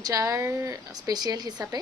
পূজাৰ স্পেচিয়েল হিচাপে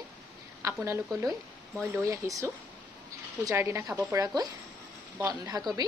আপোনালোকলৈ মই লৈ আহিছোঁ পূজাৰ দিনা খাব পৰাকৈ বন্ধাকবি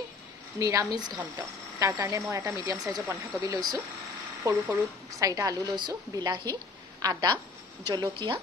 নিৰামিষ ঘণ্ট। তাৰ কাৰণে মই এটা মিডিয়াম সাইজৰ বন্ধাকবি লৈছোঁ, সৰু সৰু 4টা আলু লৈছোঁ, বিলাহী, আদা, জলকীয়া,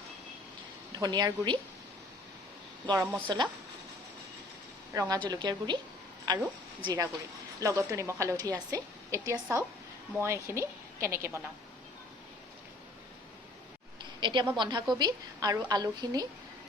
ধনিয়াৰ গুড়ি, গৰম মছলা, ৰঙা জলকীয়াৰ গুড়ি আৰু জিৰা গুড়ি, লগতো নিমখ হালধি আছে। এতিয়া চাওক মই এইখিনি কেনেকৈ বনাওঁ। এতিয়া মই বন্ধাকবি আৰু আলুখিনি,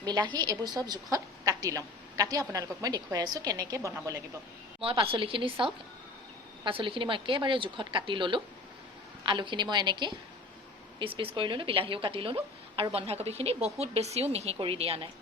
বিলাহী এইবোৰ সব জোখত কাটি ল'ম। কাটি আপোনালোকক মই দেখুৱাই আছোঁ কেনেকৈ বনাব লাগিব। মই পাচলিখিনি চাওক, পাচলিখিনি মই একেবাৰে জোখত কাটি ল'লোঁ। আলুখিনি মই এনেকৈ পিচ পিচ কৰি ল'লোঁ, বিলাহীও কাটি ল'লোঁ আৰু বন্ধাকবিখিনি বহুত বেছিও মিহি কৰি দিয়া নাই,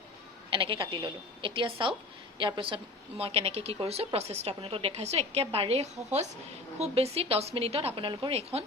এনেকৈ কাটি ল'লোঁ। এতিয়া চাওক ইয়াৰ পিছত মই কেনেকৈ কি কৰিছোঁ প্ৰচেছটো আপোনালোকক দেখাইছোঁ। একেবাৰে সহজ, খুব বেছি 10 মিনিটত আপোনালোকৰ এখন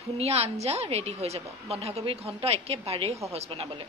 ধুনীয়া আঞ্জা ৰেডি হৈ যাব। বন্ধাকবিৰ ঘণ্ট একেবাৰেই সহজ বনাবলৈ।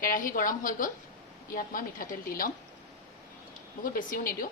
কেৰাহী গৰম হৈ গ'ল, ইয়াত মই মিঠাতেল দি ল'ম, বহুত বেছিও নিদিওঁ।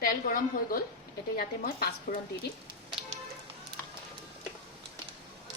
তেল গৰম হৈ গ'ল, এতিয়া ইয়াতে মই পাঁচফোৰণ দি দিম।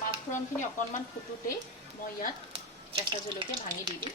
পাঁচফোৰণখিনি অকণমান ফুটোতেই মই ইয়াত কেঁচা জলকীয়া ভাঙি দি দিম।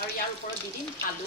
আৰু ইয়াৰ ওপৰত দি দিম আলু।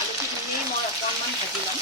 আলুখিনি মই অকণমান ভাজি ল'ম।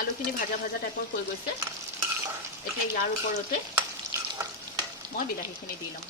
আলুখিনি ভাজা ভাজা টাইপৰ হৈ গৈছে। এতিয়া ইয়াৰ ওপৰতে মই বিলাহীখিনি দি ল'ম।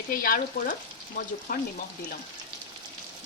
এতিয়া ইয়াৰ ওপৰত মই জোখৰ নিমখ দি ল'ম।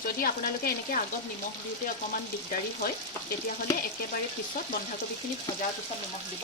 যদি আপোনালোকে এনেকৈ আগত নিমখ দিওঁতে অকণমান দিগদাৰী হয়, তেতিয়াহ'লে একেবাৰে পিছত বন্ধাকবিখিনি ভজাৰ পিছত নিমখ দিব।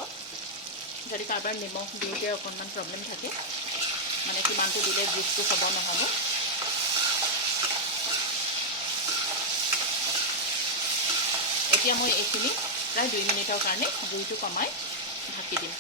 যদি কাৰোবাৰ নিমখ দিওঁতে অকণমান প্ৰব্লেম থাকে, মানে কিমানটো দিলে জুচটো হ'ব নহ'ব। এতিয়া মই এইখিনি প্ৰায় 2 মিনিটৰ কাৰণে জুইটো কমাই ঢাকি দিম,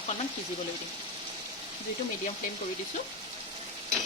অকণমান সিজিবলৈ দিম। জুইটো মিডিয়াম ফ্লেম কৰি দিছোঁ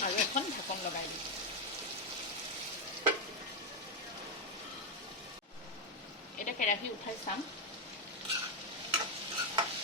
আৰু এখন ঢাকন লগাই দিম। এতিয়া কেৰাহী উঠাই চাম,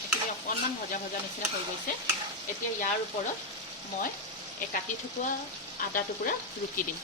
এইখিনি অকণমান ভজা ভজা নিচিনা হৈ গৈছে। এতিয়া ইয়াৰ ওপৰত মই এই কাটি থোৱা আদা টুকুৰা ৰুকি দিম।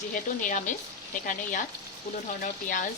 যিহেতু নিৰামিষ, সেইকাৰণে ইয়াত কোনো ধৰণৰ পিঁয়াজ,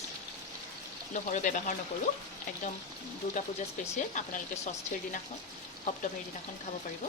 নহৰু ব্যৱহাৰ নকৰোঁ। একদম দুৰ্গা পূজা স্পেচিয়েল, আপোনালোকে ষষ্ঠীৰ দিনাখন, সপ্তমীৰ দিনাখন খাব পাৰিব।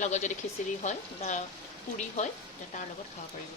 লগত যদি খিচিৰি হয় বা পুৰি হয়, তাৰ লগত খাব পাৰিব।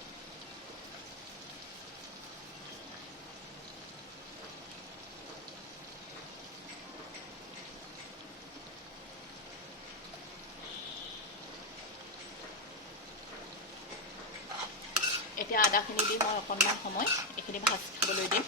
এতিয়া আদাখিনি দি মই অকণমান সময় এইখিনি ভাজ খাবলৈ দিম।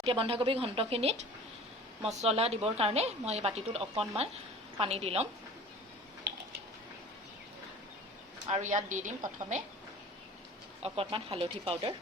এতিয়া বন্ধাকবি ঘণ্টখিনিত মছলা দিবৰ কাৰণে মই এই বাতিটোত অকণমান পানী দি ল'ম আৰু ইয়াত দি দিম প্ৰথমে অকণমান হালধি পাউডাৰ,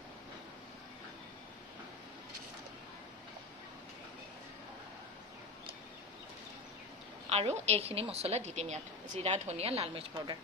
আৰু এইখিনি মছলা দি দিম ইয়াত, জিৰা, ধনিয়া, লাল মিৰ্চ পাউডাৰ,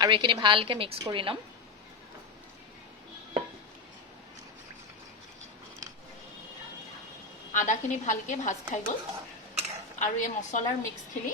আৰু এইখিনি ভালকৈ মিক্স কৰি ল'ম। আদাখিনি ভালকৈ ভাজ খাই গ'ল আৰু এই মছলাৰ মিক্সখিনি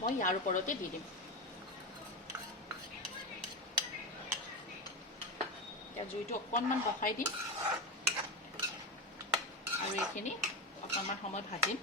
মই ইয়াৰ ওপৰতে দি দিম। এতিয়া জুইটো অকণমান বঢ়াই দিম আৰু এইখিনি অকণমান সময় ভাজিম।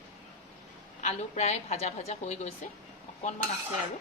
আলু প্ৰায় ভাজা ভাজা হৈ গৈছে, অকণমান আছে আৰু।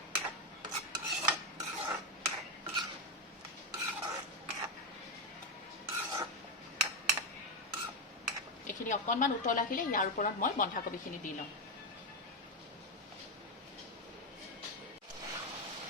এইখিনি অকণমান উতল আহিলে ইয়াৰ ওপৰত মই বন্ধাকবিখিনি দি ল'ম।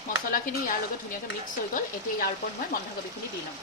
মছলাখিনি ইয়াৰ লগত ধুনীয়াকৈ মিক্স হৈ গ'ল। এতিয়া ইয়াৰ ওপৰত মই বন্ধাকবিখিনি দি ল'ম।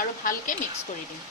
আৰু ভালকৈ মিক্স কৰি দিম।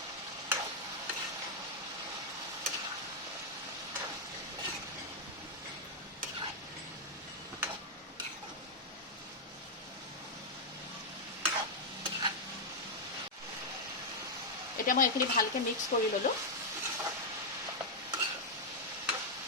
এতিয়া মই এইখিনি ভালকৈ মিক্স কৰি ল'লোঁ।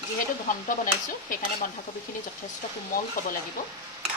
যিহেতু ঘণ্ট বনাইছোঁ সেইকাৰণে বন্ধাকবিখিনি যথেষ্ট কোমল হ'ব লাগিব,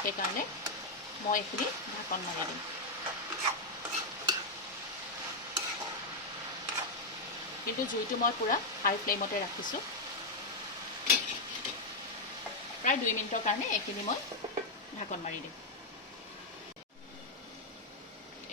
সেইকাৰণে মই এইখিনি ঢাকন মাৰি দিম। কিন্তু জুইটো মই পূৰা হাই ফ্লেমতে ৰাখিছোঁ। প্ৰায় 2 মিনিটৰ কাৰণে এইখিনি মই ঢাকন মাৰি দিম।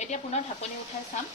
এতিয়া পুনৰ ঢাকনি উঠাই চাম।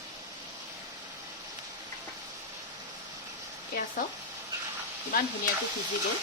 এয়া চাওক কিমান ধুনীয়াকৈ সিজি গ'ল।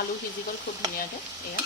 আলু সিজি গ'ল খুব ধুনীয়াকৈ। এয়া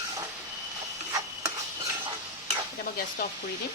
এতিয়া মই গেছটো অফ কৰি দিম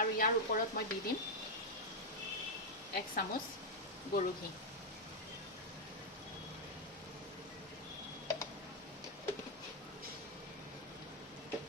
আৰু ইয়াৰ ওপৰত মই দি দিম 1 চামুচ গৰু ঘি।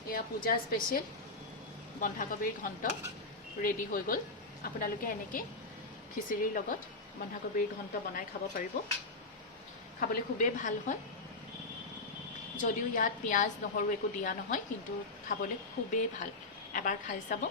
এয়া পূজাৰ স্পেচিয়েল বন্ধাকবিৰ ঘণ্ট ৰেডি হৈ গ'ল। আপোনালোকে এনেকৈ খিচিৰিৰ লগত বন্ধাকবিৰ ঘণ্ট বনাই খাব পাৰিব। খাবলৈ খুবেই ভাল হয়। যদিও ইয়াত পিঁয়াজ নহৰু একো দিয়া নহয়, কিন্তু খাবলৈ খুবেই ভাল। এবাৰ খাই চাব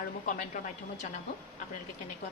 আৰু মোক কমেণ্টৰ মাধ্যমত জনাব আপোনালোকে কেনেকুৱা